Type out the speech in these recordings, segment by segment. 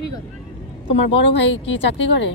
চাকরি করে। তোমার বড় ভাই কি চাকরি করে?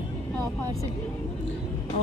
Fire safety. ও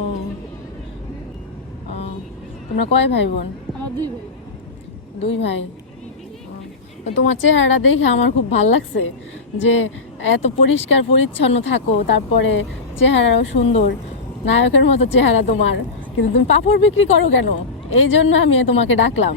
ও, তোমরা কয় ভাই বোন? আমার 2 ভাই। 2 ভাই। তো তোমার চেহারাটা দেখে আমার খুব ভালো লাগছে যে এত পরিষ্কার পরিচ্ছন্ন থাকো, তারপরে চেহারাও সুন্দর, নায়কের মতো চেহারা তোমার, কিন্তু তুমি পাপড় বিক্রি করো কেন? এই জন্য আমি তোমাকে ডাকলাম,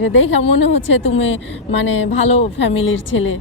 যে দেখা মনে হচ্ছে তুমি মানে ভালো ফ্যামিলির ছেলে,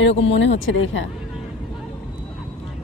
এরকম মনে হচ্ছে দেখা।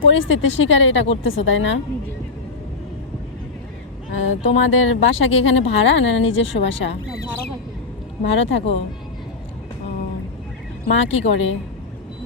পরিস্থিতির শিকারে এটা করতেছো, তাই না? তোমাদের বাসা কি এখানে ভাড়া না নিজস্ব বাসা? ভাড়া থাকি। ভাড়া থাকো। ও, মা কি করে?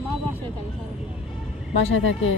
মা বাসায় থাকে সারাদিন। বাসায় থাকে।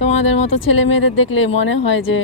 তোমাদের মতো ছেলে মেয়েদের দেখলে মনে হয় যে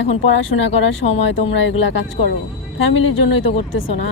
এখন পড়াশোনা করার সময় তোমরা এগুলা কাজ করো, ফ্যামিলির জন্যই তো করতেছো না।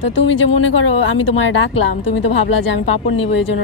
তো তুমি যে মনে করো আমি তোমায় ডাকলাম, তুমি তো ভাবলা যে আমি পাপড় নিবো এই জন্য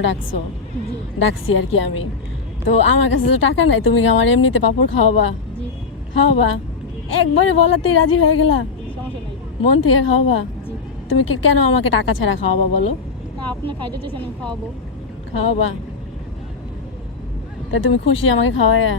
ডাকছি আর কি। আমি তো আমার কাছে তো টাকা নাই, তুমি কি আমার এমনিতে পাপড় খাওয়াবা? খাওয়াবা? একবারে বলাতেই রাজি হয়ে গেলা? সমস্যা নাই। মন থেকে খাওয়াবা? তুমি কেন আমাকে টাকা ছাড়া খাওয়াবা বলো? না, আপনি খাইতে চাইছেন, আমি খাওয়াবো। খাওয়াবা? তা তুমি খুশি আমাকে খাওয়ায়া?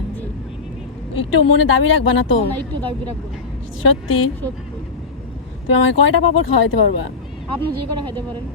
একটু মনে দাবি রাখবা না তো? না, একটু দাবি রাখবো। সত্যি? সত্যি। তুমি আমাকে কয়টা পাপড় খাওয়াইতে পারবা? আপনি যে কটা খাইতে পারেন।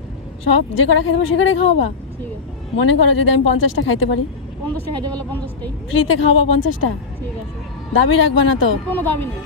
সব যে কটা খাইতে পারো সে কটাই খাওয়াবা? ঠিক আছে। মনে করো যদি আমি 50টা খাইতে পারি? 50টা খাইতে পারলে 50টাই ফ্রিতে খাওয়াবা 50টা? ঠিক আছে। দাবি রাখবা না তো? কোনো দাবি নেই।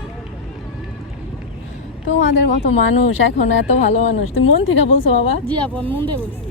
তোমাদের মতো মানুষ এখন এত ভালো মানুষ, তুমি মন থেকে বলছো বাবা? জি আপু, আমি মন দিয়ে বলছি।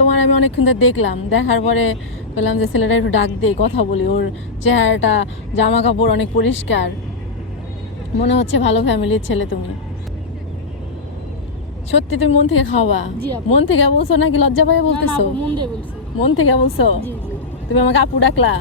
তোমার আমি অনেকক্ষণ ধরে দেখলাম, দেখার পরে বললাম যে ছেলেটা একটু ডাক দিয়ে কথা বলি, ওর চেহারাটা, জামা কাপড় অনেক পরিষ্কার, মনে হচ্ছে ভালো ফ্যামিলির ছেলে তুমি। সত্যি তুমি মন থেকে খাওয়াবা? জি আপু। মন থেকে বলছো নাকি লজ্জা পাইয়া বলতেছো? না, মন দিয়ে বলছি। মন থেকে বলছো? জি জি। তুমি আমাকে আপু ডাকলা,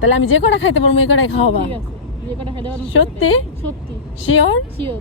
তাহলে আমি যে কটা খাইতে পারবো এই কটাই খাওয়াবা? ঠিক আছে, যে কটা খাইতে পারবেন। সত্যি? সত্যি। শিওর? শিওর।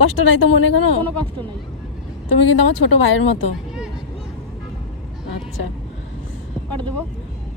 কষ্ট নাই তো মনে? কোনো কষ্ট নাই। তুমি কিন্তু আমার ছোট ভাইয়ের মতো। আচ্ছা, কটা দেবো?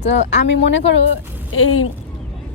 তো আমি মনে করো এই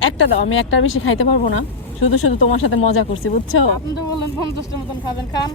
একটা দাও, আমি একটার বেশি খাইতে পারবো না, শুধু শুধু তোমার সাথে মজা করছি, বুঝছো? আপনি তো বললেন 50টার মতন খাবেন, খান।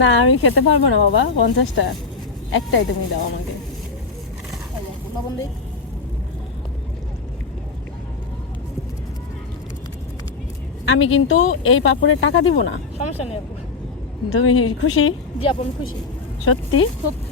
না, আমি খেতে পারবো না বাবা 50টা, একটাই তুমি দাও আমাকে। লবণ দিই। আমি কিন্তু এই পাপড়ের টাকা দিব না। সমস্যা নেই আপু। তুমি খুশি? জি আপু, আমি খুশি। সত্যি? সত্যি।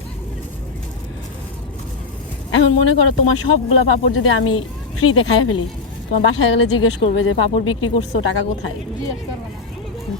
এখন মনে করো তোমার সবগুলা পাপড় যদি আমি ফ্রিতে খাইয়ে ফেলি, তোমার বাসায় গেলে জিজ্ঞেস করবে যে পাপড় বিক্রি করছো, টাকা কোথায়? জিজ্ঞেস করবে না।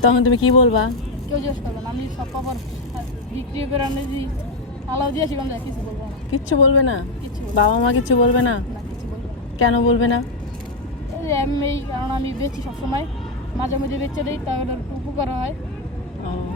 তখন তুমি কি বলবা? কেউ জিজ্ঞেস করবে না। আমি সব পাপড় বিক্রি করে আনি, আলাও দিয়েছি, কিছু বলবো না। কিচ্ছু বলবে না? কিছু বাবা মা কিচ্ছু বলবে না? না, কিছু বলবো না। কেন বলবে না? কারণ আমি বেচি সবসময়, মাঝে মাঝে বেচে দিই, তাহলে একটু উপকার হয়।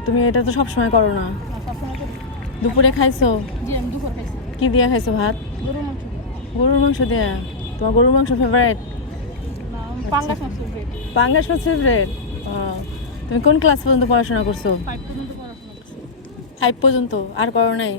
তুমি এটা তো সবসময় করো না। সবসময় করি। দুপুরে খাইছো? জি, আমি দুপুর খাইছি। কি দিয়ে খাইছো ভাত? গরুর মাংস। গরুর মাংস দিয়ে? তোমার গরুর মাংস ফেভারিট? না, পাঙ্গাস মাছ ফেভারিট। পাঙ্গাস মাছ ফেভারিট? তুমি কোন ক্লাস পর্যন্ত পড়াশোনা করছো? 5 পর্যন্ত পড়াশোনা করছি। 5 পর্যন্ত? আর করো নাই?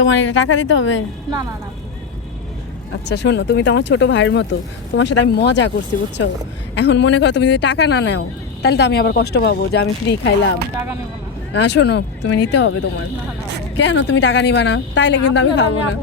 তোমার এটা টাকা দিতে হবে? না না না। আচ্ছা শোনো, তুমি তো আমার ছোট ভাইয়ের মতো, তোমার সাথে আমি মজা করছি, বুঝছো? এখন মনে করো তুমি যদি টাকা না নাও, তাহলে তো আমি আবার কষ্ট পাবো যে আমি ফ্রি খাইলাম। টাকা নেব না। না শোনো, তুমি নিতে হবে তোমার। কেন তুমি টাকা নিবা না? তাইলে কিন্তু আমি খাবো না।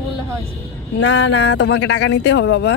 না না, তোমাকে টাকা নিতে হবে বাবা।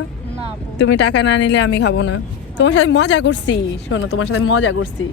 তুমি টাকা না নিলে আমি খাবো না। তোমার সাথে মজা করছি, শোনো, তোমার সাথে মজা করছি,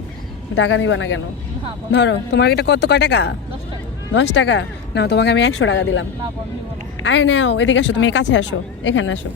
টাকা নিবা না কেন? ধরো, তোমার এটা কয় টাকা? 10 টাকা? না, তোমাকে আমি 100 টাকা দিলাম। আরে নাও, এদিকে আসো, তুমি কাছে আসো, এখানে আসো,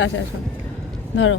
কাছে আসো, ধরো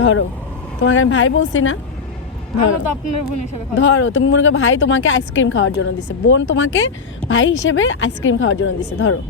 ধরো, তোমাকে আমি ভাই বলছি না? ধরো, তুমি মনে করো ভাই তোমাকে আইসক্রিম খাওয়ার জন্য দিছে, বোন তোমাকে ভাই হিসেবে আইসক্রিম খাওয়ার জন্য দিছে, ধরো,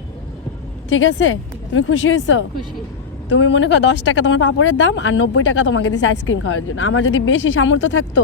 ঠিক আছে? তুমি খুশি হয়েছো? তুমি মনে করো 10 টাকা তোমার পাপড়ের দাম, আর 90 টাকা তোমাকে দিছে আইসক্রিম খাওয়ার জন্য। আমার যদি বেশি সামর্থ্য থাকতো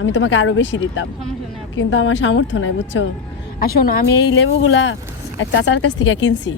আমি তোমাকে আরো বেশি দিতাম, কিন্তু আমার সামর্থ্য নাই, বুঝছো? আর শোনো, আমি এই লেবুগুলা এক চাচার কাছ থেকে কিনছি,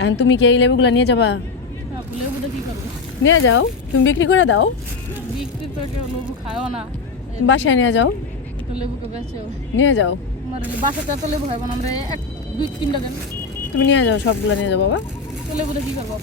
এখন তুমি কি এই লেবুগুলা নিয়ে যাবা? নিয়ে যাও, তুমি বিক্রি করে দাও। বিক্রি তো কেউ লেবু খায়ও না, বাসায় নিয়ে যাও, লেবুকে বেচেও নিয়ে যাও। বাসাতে তো লেবু খাইব না, আমরা 2-3টা দেন। তুমি নিয়ে যাও, সবগুলো নিয়ে যাও বাবা। লেবুটা কি করবো?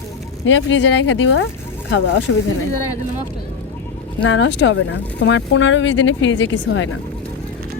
নিয়ে ফ্রিজে রেখে দিবা, খাবা, অসুবিধা নেই। নষ্ট হয়ে যাবে। না, নষ্ট হবে না, তোমার 15-20 দিনে ফ্রিজে কিছু হয় না।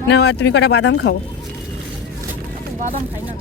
নাও আর তুমি কটা বাদাম খাও। বাদাম খাই না।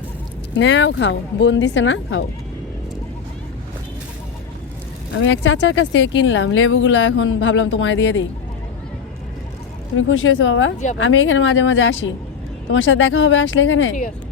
নাও খাও, বোন দিছে না, খাও। আমি এক চাচার কাছ থেকে কিনলাম লেবুগুলো, এখন ভাবলাম তোমায় দিয়ে দিই। তুমি খুশি হয়েছো বাবা? জি আপা। আমি এখানে মাঝে মাঝে আসি, তোমার সাথে দেখা হবে আসলে এখানে। ঠিক আছে,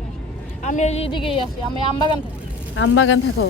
আমি এইদিকেই আসি, আমি আমবাগান থাকি। আমবাগান থাকো,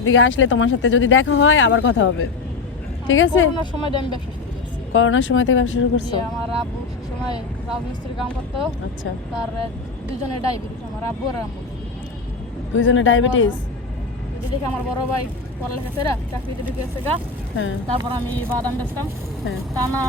এদিকে আসলে তোমার সাথে যদি দেখা হয় আবার কথা হবে, ঠিক আছে? করোনার সময় তো আমি ব্যবসা শুরু করছি। করোনার সময় থেকে ব্যবসা শুরু জি, করছো? আমার আব্বু সময় রাজমিস্ত্রি কাম করতো। আচ্ছা, তার দুজনে ডায়াবেটিস, আমার আব্বু আর আম্মু। দুইজনে ডায়াবেটিস? এদিকে আমার বড় ভাই পড়ালেখা সেরা চাকরিতে ঢুকেছে গা। হ্যাঁ তারপর আমি বাদাম বেচতাম, হ্যাঁ টানা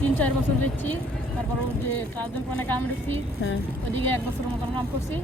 3-4 বছর বেচছি। তারপর ওই যে 4 দিন পরে কাম ঢুকছি, হ্যাঁ। ওইদিকে 1 বছরের মতন কাম করছি।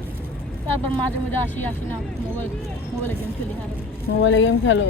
তারপর মাঝে মাঝে আসি না, মোবাইলে গেম খেলি। আর মোবাইলে গেম খেলো?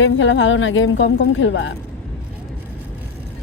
গেম খেলা ভালো না, গেম কম কম খেলবা।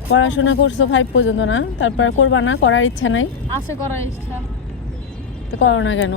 পড়াশোনা করছো 5 পর্যন্ত না, তারপর করবা না? করার ইচ্ছা নাই? আছে করার ইচ্ছা, তো করো না কেন?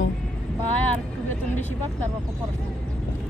ভাই আর একটু বেতন বেশি পাক, তারপর পড়াশোনা।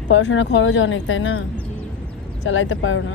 পড়াশোনা খরচ অনেক, তাই না? জি, চালাইতে পারো না।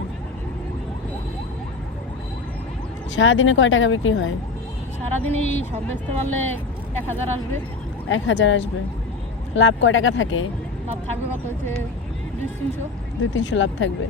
সারাদিনে কয় টাকা বিক্রি হয়? সারাদিনই সব বেচতে পারলে 1000 আসবে। 1000 আসবে। লাভ কয় টাকা থাকে? লাভ থাকবে কত হচ্ছে 200-300। 200-300 লাভ থাকবে।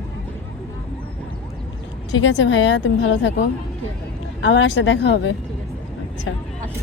ঠিক আছে ভাইয়া, তুমি ভালো থাকো, ঠিক আছে, আবার আসলে দেখা হবে। ঠিক আছে, আচ্ছা আসি।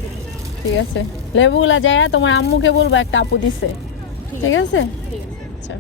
ঠিক আছে, লেবুগুলা যায় তোমার আম্মুকে বলবো একটা আপু দিছে, ঠিক আছে? ঠিক আছে, আচ্ছা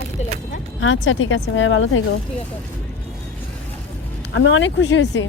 আসতে লাগছে না। আচ্ছা ঠিক আছে ভাইয়া, ভালো থেকো। ঠিক আছে। আমি অনেক খুশি হয়েছি।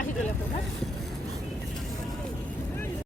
আসতে লাগছে না।